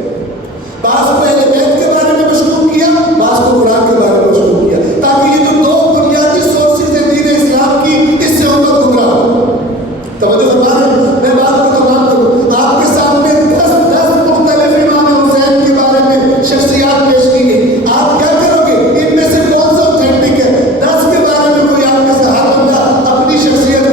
بعض کو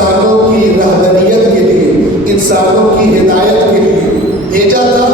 انسانوں کی رہبریت کے لیے، انسانوں کی ہدایت کے لیے بھیجا تھا،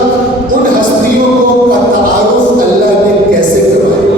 ان ہستیوں کو کا تعارف اللہ نے کیسے کروایا؟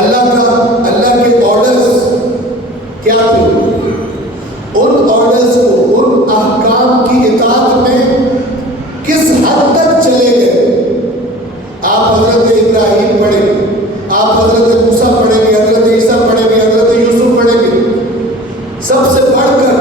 اللہ کے آرڈرز کیا تھے؟ ان آرڈرز کو، ان احکام کی اطاعت میں کس حد تک چلے گئے؟ آپ حضرت ابراہیم پڑھیں گے، آپ حضرت موسیٰ پڑھیں گے، حضرت عیسیٰ پڑھیں گے، حضرت یوسف پڑھیں گے، سب سے بڑھ کر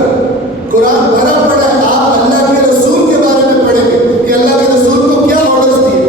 قرآن بھرا پڑا ہے، آپ اللہ کے رسول کے بارے میں پڑھیں گے کہ اللہ کے رسول کو کیا آرڈرز دیے،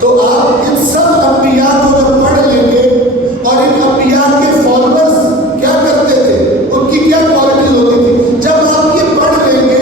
تو آپ ان سب انبیاء کو جب پڑھ لیں گے اور ان انبیاء کے فالوورز کیا کرتے تھے، ان کی کیا کوالٹیز ہوتی تھی، جب آپ یہ پڑھ لیں گے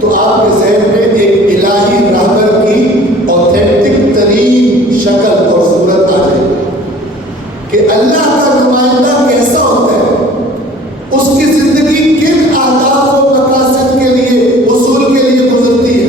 تو آپ کے ذہن میں ایک الہی رہبر کی اوتھینٹک ترین شکل اور صورت آ جائے کہ اللہ کا نمائندہ کیسا ہوتا ہے، اس کی زندگی کن اہداف و مقاصد کے لیے، حصول کے لیے گزرتی ہے،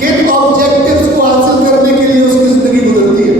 کن آبجیکٹیوز کو حاصل کرنے کے لیے اس کی زندگی گزرتی ہے۔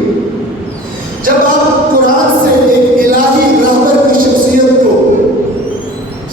جب آپ قرآن سے ایک الہی رہبر کی شخصیت کو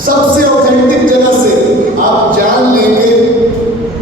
سب سے اوتھینٹک جگہ سے آپ جان لیں گے،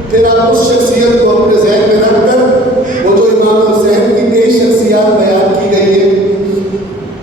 پھر آپ اس شخصیت کو اپنے ذہن میں رکھ کر وہ جو امام حسین کی کئی شخصیات بیان کی گئی ہے،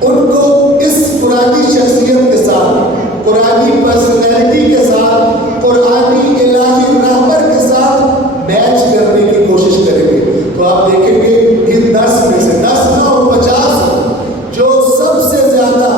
ان کو اس قرآنی شخصیت کے ساتھ، قرآنی پرسنالٹی کے ساتھ، قرآنی الہی رہبر کے ساتھ میچ کرنے کی کوشش کریں گے، تو آپ دیکھیں گے ان 10 میں سے 10 نہ ہو 50 جو سب سے زیادہ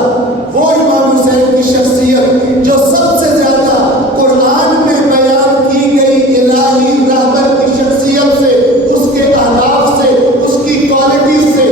وہ امام حسین کی شخصیت جو سب سے زیادہ قرآن میں بیان کی گئی الہی رہبر کی شخصیت سے، اس کے اہداف سے، اس کی کوالٹیز سے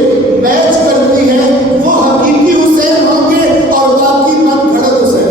میچ کرتی ہے، وہ حقیقی حسین ہوں گے اور باقی من گھڑت حسین۔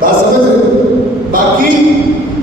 بات سمجھ رہے؟ باقی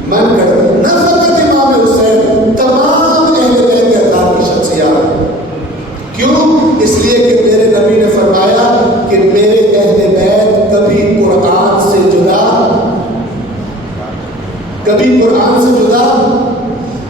من گھڑت، نہ فقط امام حسین، تمام اہل بیت اطہار کی شخصیات۔ کیوں؟ اس لیے کہ میرے نبی نے فرمایا کہ میرے اہل بیت کبھی قرآن سے جدا، کبھی قرآن سے جدا۔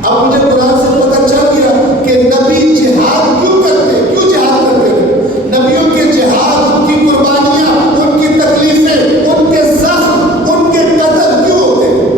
اب مجھے قرآن سے پتہ چل گیا کہ نبی جہاد کیوں کرتے، کیوں جہاد کرتے ہیں؟ نبیوں کے جہاد، ان کی قربانیاں، ان کی تکلیفیں، ان کے زخم، ان کے قتل کیوں ہوتے ہیں؟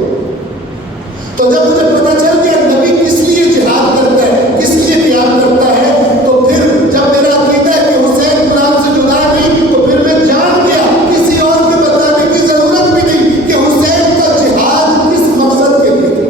تو جب مجھے پتہ چل گیا نبی کس لیے جہاد کرتا ہے، کس لیے قیام کرتا ہے، تو پھر جب میرا عقیدہ ہے کہ حسین قرآن سے جدا نہیں، تو پھر میں جان گیا کسی اور کے بتانے کی ضرورت بھی نہیں کہ حسین کا جہاد کس مقصد کے لیے تھا۔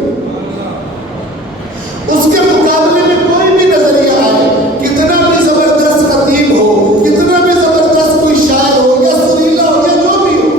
اس کے مقابلے میں کوئی بھی نظریہ آئے، کتنا بھی زبردست خطیب ہو، کتنا بھی زبردست کوئی شاعر ہو یا سریلا ہو یا جو بھی ہو،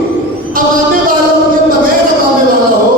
امامے والا ہو یا بغیر امامے والا ہو،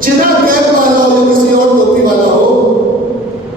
جنا قید والا ہو یا کسی اور ٹوپی والا ہو،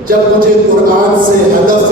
جب مجھے قرآن سے ہدف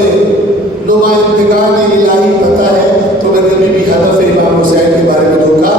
نمائندگان الہی پتہ ہے تو میں کبھی بھی ہدف امام حسین کے بارے میں دھوکہ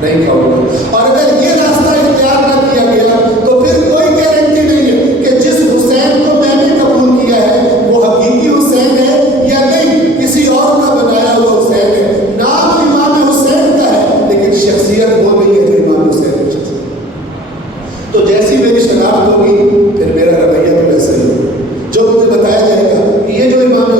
نہیں کھاؤں گا۔ اور اگر یہ راستہ اختیار نہ کیا گیا تو پھر کوئی گارنٹی نہیں ہے کہ جس حسین کو میں نے قبول کیا ہے وہ حقیقی حسین ہے یا نہیں، کسی اور کا بنایا ہوا حسین ہے۔ نام امام حسین کا ہے لیکن شخصیت وہ نہیں ہے جو امام حسین کی شخصیت۔ تو جیسی میری شناخت ہوگی پھر میرا رویہ بھی ویسا ہی ہوگا۔ جو مجھے بتایا جائے گا کہ یہ جو امام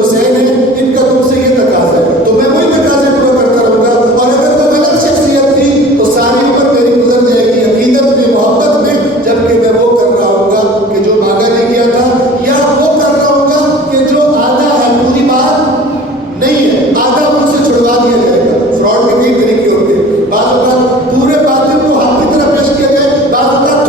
حسین ہے ان کا تم سے یہ تقاضا ہے تو میں وہی تقاضے پورا کرتا رہوں گا، اور اگر وہ غلط شخصیت تھی تو ساری عمر میری گزر جائے گی عقیدت میں، محبت میں، جبکہ میں وہ کر رہا ہوں گا کہ جو مانگا نہیں گیا تھا، یا وہ کر رہا ہوں گا کہ جو آدھا ہے، پوری بات نہیں ہے، آدھا مجھ سے چھڑوا دیا جائے گا۔ فراڈ کے کئی طریقے ہوتے ہیں، بعض اوقات پورے باطل کو حق کی طرح پیش کیا جائے، بعض اوقات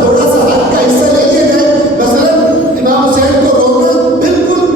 تھوڑا سا حق کا حصہ لے لیا جائے۔ مثلا امام حسین کو رونا بالکل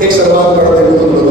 ایک سلوات پڑھتے ہیں محمد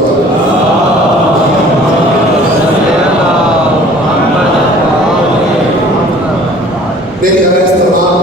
میری عرض تمام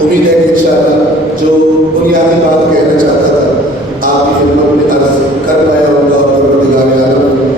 امید ہے کہ انشاءاللہ جو بنیادی بات کہنا چاہتا تھا آپ کی خدمت میں عرض کر پایا ہوگا اور پروردگار عالم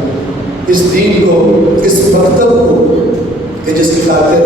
اس دین کو، اس مکتب کو کہ جس کی خاطر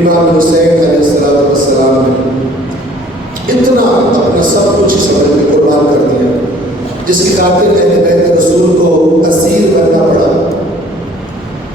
امام حسین علیہ السلام نے اتنا اپنا سب کچھ سمجھ میں قربان کر دیا، جس کی خاطر اہل بیت رسول کو اسیر کرنا پڑا،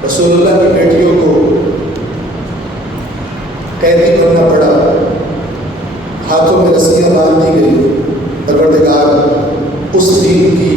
رسول اللہ کی بیٹیوں کو قیدی کرنا پڑا، ہاتھوں میں رسیاں باندھ دی گئی۔ پروردگار اس دین کی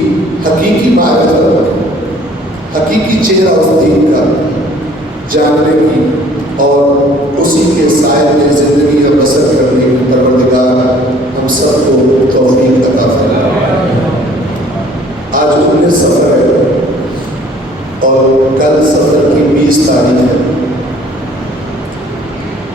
حقیقی معرفت، حقیقی چہرہ اس دین کا جاننے کی اور اسی کے سائے میں زندگی اور بسر کرنے کی پروردگار ہم سب کو توفیق عطا فرمائے۔ آج 19 سفر ہے اور کل سفر کی 20 تاریخ ہے،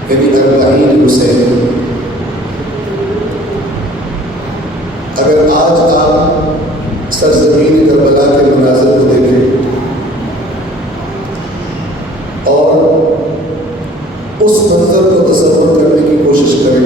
یعنی 40 حسین۔ اگر آج آپ سرزمین کربلا کے مناظر کو دیکھیں اور اس منظر کو تصور کرنے کی کوشش کریں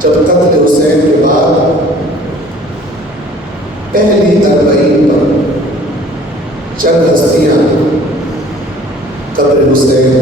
جب قتل حسین کے بعد پہلی 40 پر چند ہستیاں قبر حسین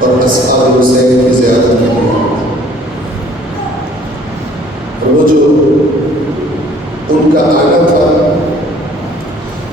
اور اصحاب حسین کی زیارت کی گئی، اور وہ جو ان کا آنا تھا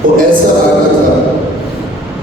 وہ ایسا آنا تھا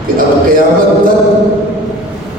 کہ اب قیامت تک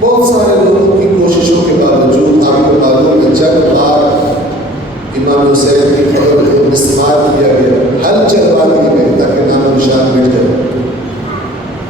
بہت سارے لوگوں کی کوششوں کے باوجود آپ کو معلوم ہے چند بار امام حسین کی قبر کو مسمار کیا گیا، حل چلوا دیے گئے تاکہ نام و نشان مٹ جائے،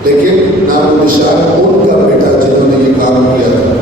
لیکن نام و نشان ان کا بیٹا جنہوں نے یہ کام کیا تھا،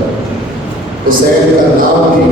حسین کا نام بھی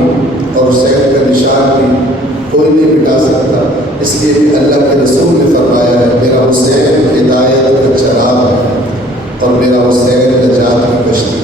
اور حسین کا نشان بھی کوئی نہیں مٹا سکتا، اس لیے کہ اللہ کے رسول نے فرمایا ہے میرا حسین ہدایت کا چراغ ہے اور میرا حسین نجات کی کشتی۔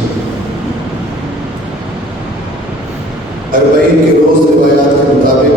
40 کے روز روایات کے مطابق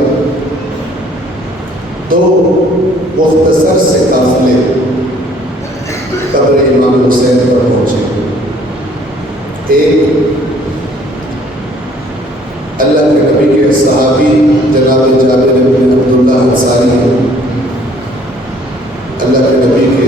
2 مختصر سے قافلے قبر امام حسین پر پہنچے۔ ایک اللہ کے نبی کے صحابی جناب جابر بن عبداللہ انصاری ہیں، اللہ کے نبی کے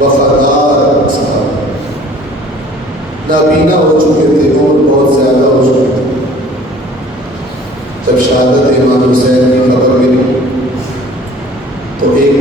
وفادار صحابہ، نابینا ہو چکے تھے، عمر بہت زیادہ ہو چکے تھے۔ جب شہادت امام حسین کی خبر ملی تو ایک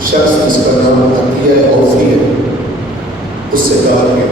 شخص جس کا نام عطیہ اوفی ہے اس سے کہا کہ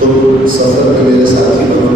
تم سفر میں میرے ساتھی بنو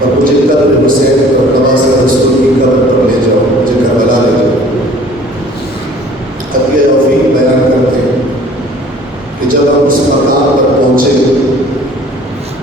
اور مجھے قبر حسین اور نواز رسول کی قبر پر لے جاؤ، مجھے کربلا لے جاؤ۔ عطیہ اوفی بیان کرتے ہیں کہ جب ہم اس مقام پر پہنچے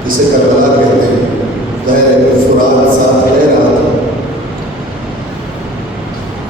جسے کربلا کہتے ہیں، ظاہر ہے کہ فرات ساتھ رہ رہا تھا،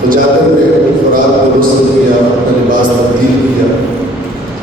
تو جابر نے فرات میں غسل کیا، اپنا لباس تبدیل کیا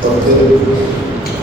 اور پھر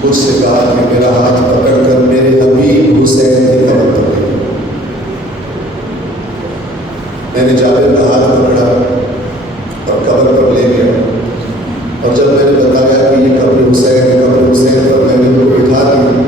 مجھ سے کہا کہ میرا ہاتھ پکڑ کر میرے حبیب حسین کی قبر پر لے۔ میں نے جابر کا ہاتھ پکڑا اور قبر پر لے گیا، اور جب میں نے بتایا کہ یہ قبر حسین ہے، قبر حسین پر میں نے ان کو بٹھا دیا،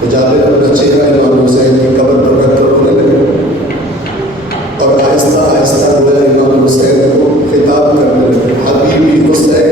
تو جابر اپنا چہرہ امام حسین کی قبر پر رکھ کر رونے لگے اور آہستہ آہستہ گویا امام حسین کو خطاب کرنے لگے، حبیبی حسین۔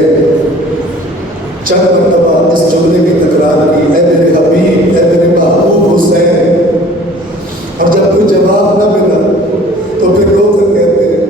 چند مرتبہ اس جملے کی تکرار کی، اے میرے حبیب، اے میرے محبوب حسین، اور جب کوئی جواب نہ ملا تو پھر رو کر کہتے ہیں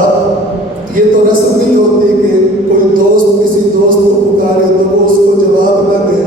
آپ یہ تو رسم نہیں ہوتی کہ کوئی دوست کسی دوست کو پکارے تو وہ اس کو جواب نہ دے،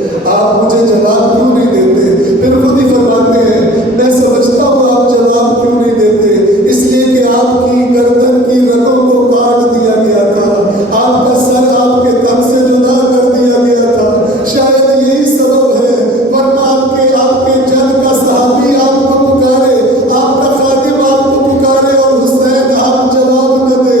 آپ مجھے جواب کیوں نہیں دیتے؟ پھر خود ہی فرماتے ہیں میں سمجھتا ہوں آپ جواب کیوں نہیں دیتے، اس لیے کہ آپ کی گردن کی رگوں کو کاٹ دیا گیا تھا، آپ کا سر آپ کے تن سے جدا کر دیا گیا تھا، شاید یہی سبب ہے، ورنہ آپ کے جد کا صحابی آپ کو پکارے، آپ کا خادم آپ کو پکارے اور حسین آپ جواب نہ دے،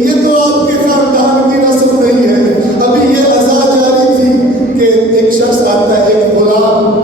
یہ تو آپ کے خاندان کی رسم نہیں ہے۔ ابھی یہ ازا جاری تھی کہ ایک شخص آتا ہے، ایک غلام،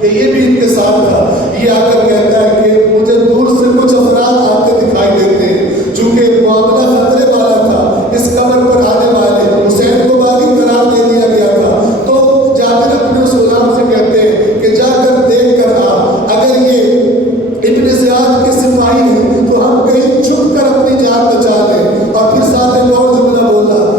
کہ یہ بھی ان کے ساتھ تھا، یہ آ کر کہتا ہے کہ مجھے دور سے کچھ افراد آتے دکھائی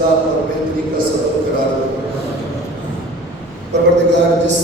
اصلاح اور بہتری کا سبب قرار دو۔ پروردگار جس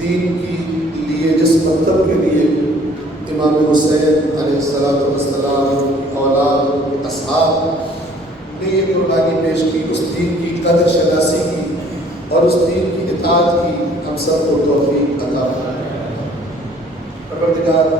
دین کے لیے، جس مطلب کے لیے امام حسین علیہ السلام اولاد اصحاب نے یہ قربانی پیش کی، اس دین کی قدر شناسی کی اور اس دین کی اطاعت کی، ہم سب کو توفیق عطا فرمائے۔ پروردگار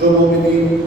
جو مومنین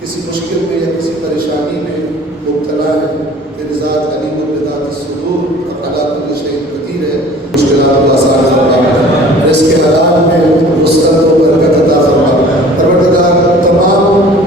کسی مشکل میں یا کسی پریشانی میں مبتلا ہے، تیری ذات علیم بذات الصدور اور علی کل شیء قدیر ہے، مشکلات کو آسان فرما، رزق حلال میں وسعت و برکت عطا فرما۔ پروردگار تمام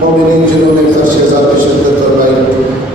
مومنین جنہوں نے خرچ اضافی شرکت کروائی،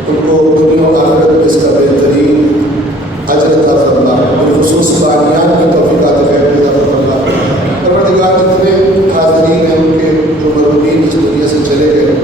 ان کو دنیا و آخرت میں اس کا بہترین اجر عطا فرما، بالخصوص بانیان کی توفیقات خیر عطا فرما۔ پروردگار جتنے حاضرین ہیں ان کے جو مرحومین اس دنیا سے چلے گئے،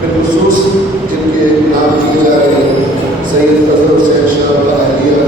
بالخصوص جن کے نام لیے جا رہے ہیں، سید فضل حسین شاہ اہلیہ،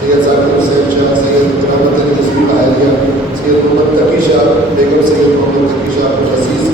سید ذاکر حسین شاہ، سید رحمت علی رضوی اہلیہ، سید محمد تقی شاہ بیگم، سید محمد تقی شاہ عبدالعزیز،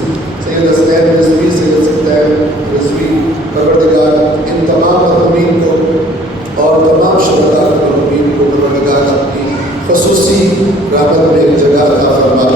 سید حسین رضوی، سید سلطان رضوی۔ پروردگار ان تمام مرحومین کو اور تمام شہداء مرحومین کو پروردگار اپنی خصوصی رحمت میں ایک جگہ عطا فرما،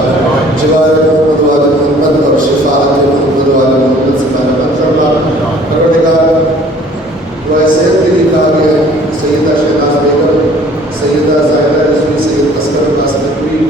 جوار محمد و آل محمد اور شفاعت محمد و آل محمد سے برکت فرما۔ پروردگار دعائے صحت کے لیے کہا گیا ہے، سیدہ شہناز بیگم، سیدہ زاہدہ رضوی، سید اصغر عباس نقوی،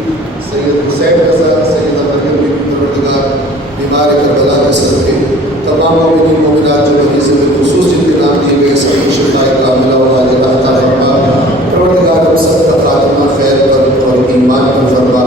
سید حسین رضا، سیدہ مریم بیگم۔ پروردگار بیمار کربلا کے صدقے تمام مومنین مومنات جو مریض میں خصوص جن کے نام لیے گئے سبھی شفاء کاملہ و عاجلہ عطا فرما۔ پروردگار ہم سب کا خاتمہ خیر پر اور ایمان پر فرما۔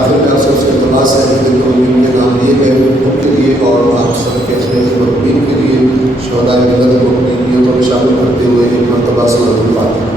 آخر میں آپ سے دعا سے جن مومنین کے نام لیے گئے ان کے لیے اور آپ سب کے اپنے مرحومین کے لیے شہداء ملت مومنین نیتوں میں شامل کرتے ہوئے ایک مرتبہ سورۃ الفاتحہ۔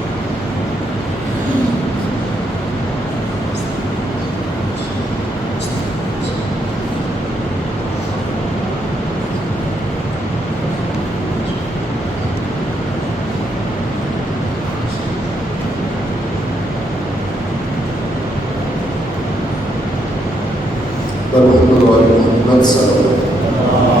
محمد و آل محمد صلی اللہ علیہ وسلم۔